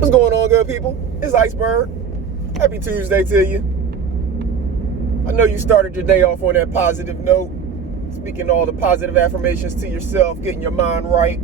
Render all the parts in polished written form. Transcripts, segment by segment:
What's going on, good people? It's Iceberg. Happy Tuesday to you. I know you started your day off on that positive note, speaking all the positive affirmations to yourself, getting your mind right,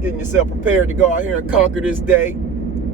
getting yourself prepared to go out here and conquer this day.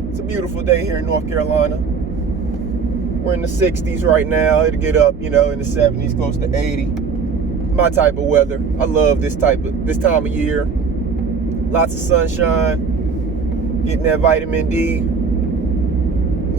It's a beautiful day here in North Carolina. We're in the 60s right now. It'll get up, in the 70s, close to 80. My type of weather. I love this time of year. Lots of sunshine. Getting that vitamin D,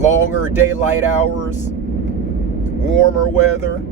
longer daylight hours, warmer weather.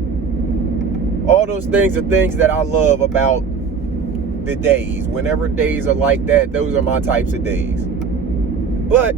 All those things are things that I love about the days. Whenever days are like that, those are my types of days. But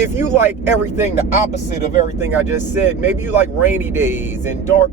if you like everything the opposite of everything I just said, maybe you like rainy days and dark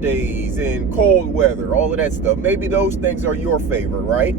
days and cold weather, all of that stuff. Maybe those things are your favorite, right?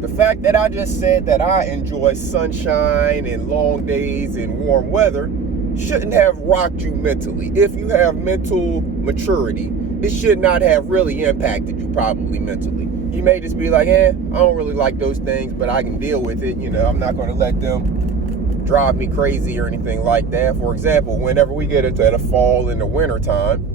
The fact that I just said that I enjoy sunshine and long days and warm weather shouldn't have rocked you mentally. If you have mental maturity, it should not have really impacted you probably mentally. You may just be like, I don't really like those things, but I can deal with it. I'm not going to let them drive me crazy or anything like that. For example, whenever we get into the fall and the winter time,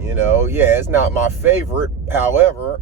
it's not my favorite. However,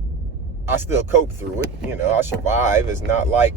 I still cope through it. I survive. It's not like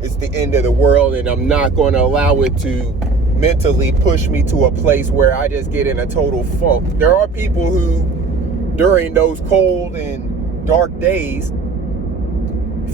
it's the end of the world, and I'm not going to allow it to mentally push me to a place where I just get in a total funk. There are people who, during those cold and dark days,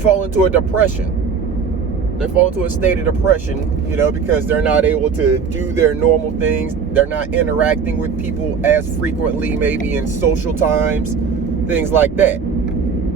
fall into a depression. They fall into a state of depression, because they're not able to do their normal things. They're not interacting with people as frequently, maybe in social times, things like that.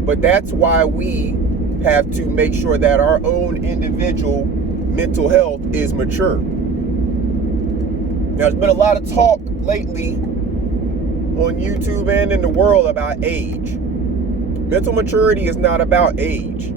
But that's why we have to make sure that our own individual mental health is mature. Now, there's been a lot of talk lately on YouTube and in the world about age. Mental maturity is not about age,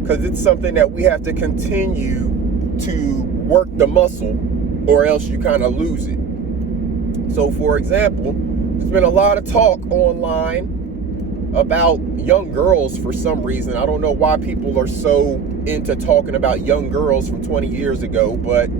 because it's something that we have to continue to work the muscle, or else you kind of lose it. So, for example, there's been a lot of talk online about young girls for some reason. I don't know why people are so into talking about young girls from 20 years ago, but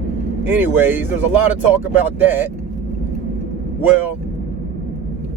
anyways, there's a lot of talk about that. Well,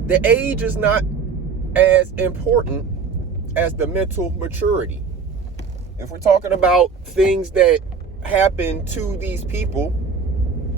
the age is not as important as the mental maturity. If we're talking about things that happened to these people,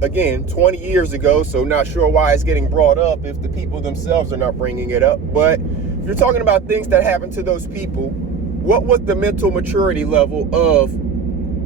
again, 20 years ago, so not sure why it's getting brought up if the people themselves are not bringing it up, but if you're talking about things that happened to those people, what was the mental maturity level of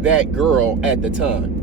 that girl at the time?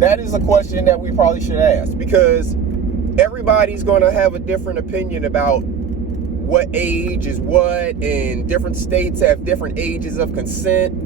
That is a question that we probably should ask, because everybody's going to have a different opinion about what age is what, and different states have different ages of consent.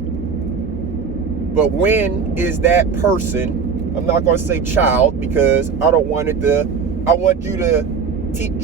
But when is that person, I'm not going to say child, because I want you to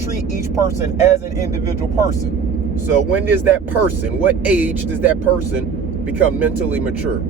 treat each person as an individual person. So when is that person, what age does that person become mentally mature?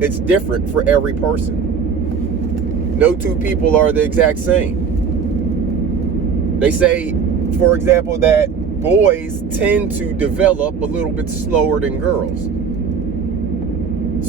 It's different for every person. No two people are the exact same. They say, for example, that boys tend to develop a little bit slower than girls.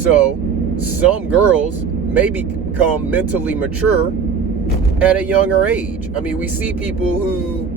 So some girls may become mentally mature at a younger age. I mean, we see people who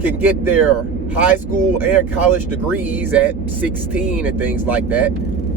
can get their high school and college degrees at 16 and things like that.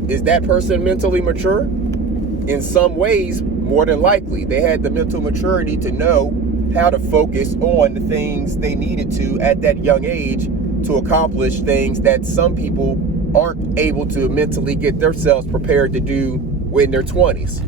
Is that person mentally mature? In some ways, more than likely. They had the mental maturity to know how to focus on the things they needed to at that young age to accomplish things that some people aren't able to mentally get themselves prepared to do in their 20s.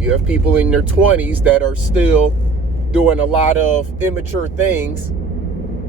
You have people in their 20s that are still doing a lot of immature things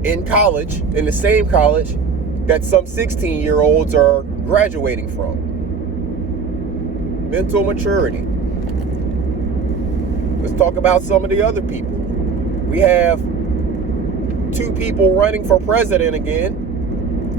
in college, in the same college that some 16-year-olds are graduating from. Mental maturity. Let's talk about some of the other people. We have two people running for president again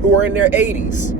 who are in their 80s.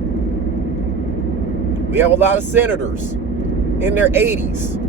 We have a lot of senators in their 80s.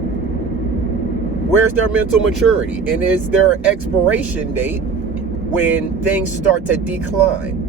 Where's their mental maturity? And is there an expiration date when things start to decline?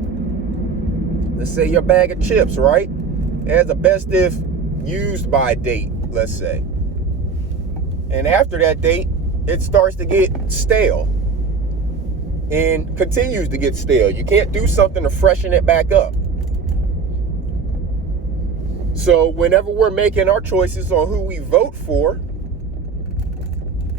Let's say your bag of chips, right? It has a best if used by a date, let's say. And after that date, it starts to get stale and continues to get stale. You can't do something to freshen it back up. So whenever we're making our choices on who we vote for,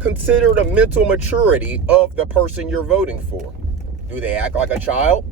consider the mental maturity of the person you're voting for. Do they act like a child?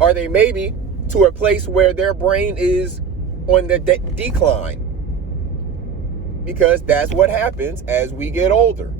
Are they maybe to a place where their brain is on the decline? Because that's what happens as we get older.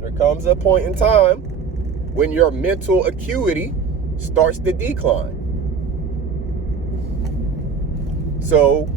There comes a point in time when your mental acuity starts to decline. So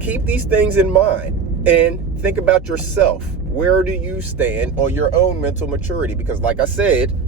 keep these things in mind and think about yourself. Where do you stand on your own mental maturity? Because like I said,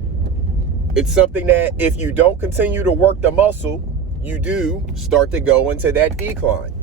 it's something that if you don't continue to work the muscle, you do start to go into that decline.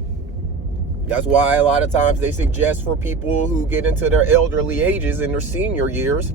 That's why a lot of times they suggest for people who get into their elderly ages in their senior years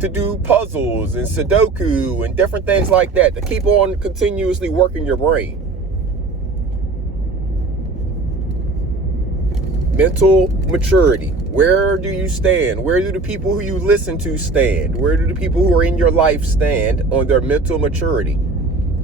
to do puzzles and Sudoku and different things like that to keep on continuously working your brain. Mental maturity. Where do you stand? Where do the people who you listen to stand? Where do the people who are in your life stand on their mental maturity?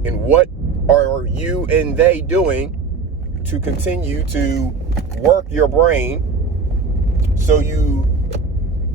And what are you and they doing to continue to work your brain so you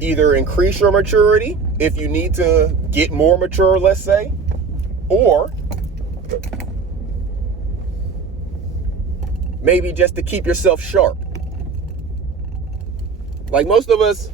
either increase your maturity if you need to get more mature, let's say, or maybe just to keep yourself sharp. Like most of us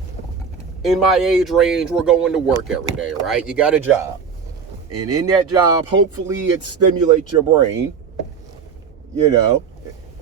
in my age range, we're going to work every day, right? You got a job. And in that job, hopefully it stimulates your brain, you know.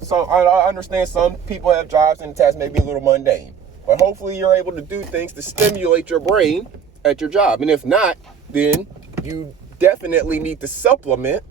So I understand some people have jobs and the task may be a little mundane. But hopefully you're able to do things to stimulate your brain at your job. And if not, then you definitely need to supplement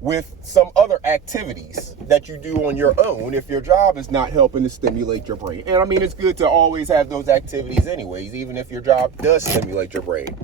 with some other activities that you do on your own if your job is not helping to stimulate your brain. And I mean, it's good to always have those activities anyways, even if your job does stimulate your brain.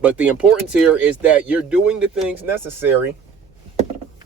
But the importance here is that you're doing the things necessary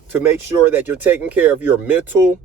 to make sure that you're taking care of your mental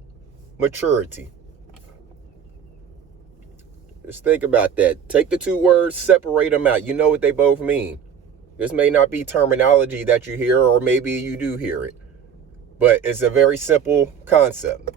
maturity. Just think about that. Take the two words, separate them out. You know what they both mean. This may not be terminology that you hear, or maybe you do hear it, but it's a very simple concept.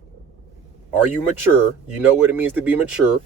Are you mature? You know what it means to be mature.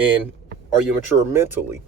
And are you mature mentally?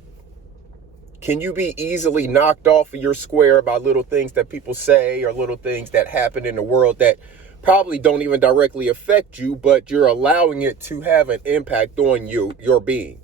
Can you be easily knocked off of your square by little things that people say or little things that happen in the world that probably don't even directly affect you, but you're allowing it to have an impact on you, your being?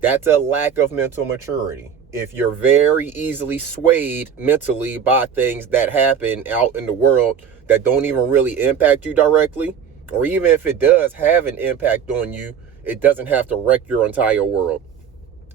That's a lack of mental maturity. If you're very easily swayed mentally by things that happen out in the world that don't even really impact you directly, or even if it does have an impact on you, it doesn't have to wreck your entire world.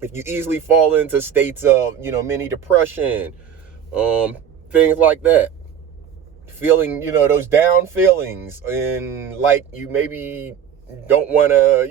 If you easily fall into states of, mini depression, things like that, feeling, those down feelings, and like you maybe don't want to,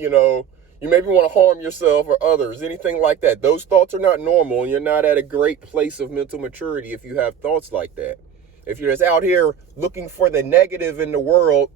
you maybe want to harm yourself or others, anything like that. Those thoughts are not normal, and you're not at a great place of mental maturity if you have thoughts like that. If you're just out here looking for the negative in the world,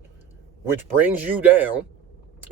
which brings you down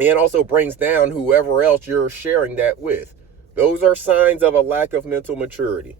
and also brings down whoever else you're sharing that with, those are signs of a lack of mental maturity.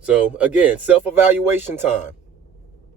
So again, self-evaluation time.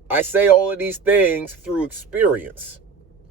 I say all of these things through experience.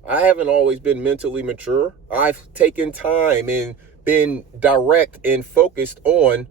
I haven't always been mentally mature. I've taken time and been direct and focused on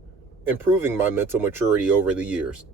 improving my mental maturity over the years.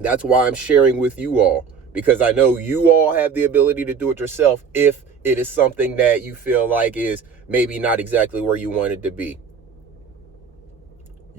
That's why I'm sharing with you all, because I know you all have the ability to do it yourself if it is something that you feel like is maybe not exactly where you want it to be.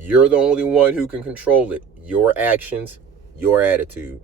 You're the only one who can control it. Your actions, your attitude.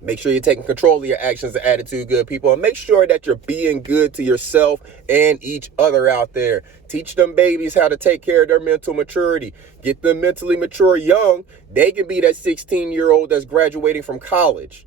Make sure you're taking control of your actions and attitude, good people. And make sure that you're being good to yourself and each other out there. Teach them babies how to take care of their mental maturity. Get them mentally mature young. They can be that 16-year-old that's graduating from college,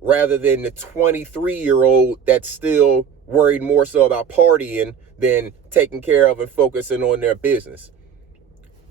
rather than the 23-year-old that's still worried more so about partying than taking care of and focusing on their business.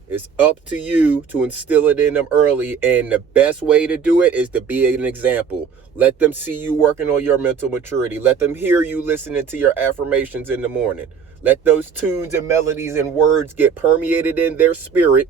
It's up to you to instill it in them early, and the best way to do it is to be an example. Let them see you working on your mental maturity. Let them hear you listening to your affirmations in the morning. Let those tunes and melodies and words get permeated in their spirit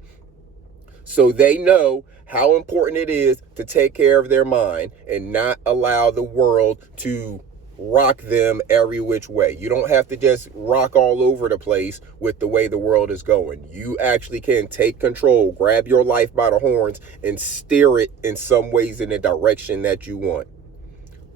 so they know how important it is to take care of their mind and not allow the world to rock them every which way. You don't have to just rock all over the place with the way the world is going. You actually can take control, grab your life by the horns, and steer it in some ways in the direction that you want.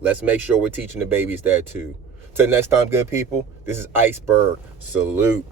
Let's make sure we're teaching the babies that too. Till next time, good people, this is Iceberg. Salute.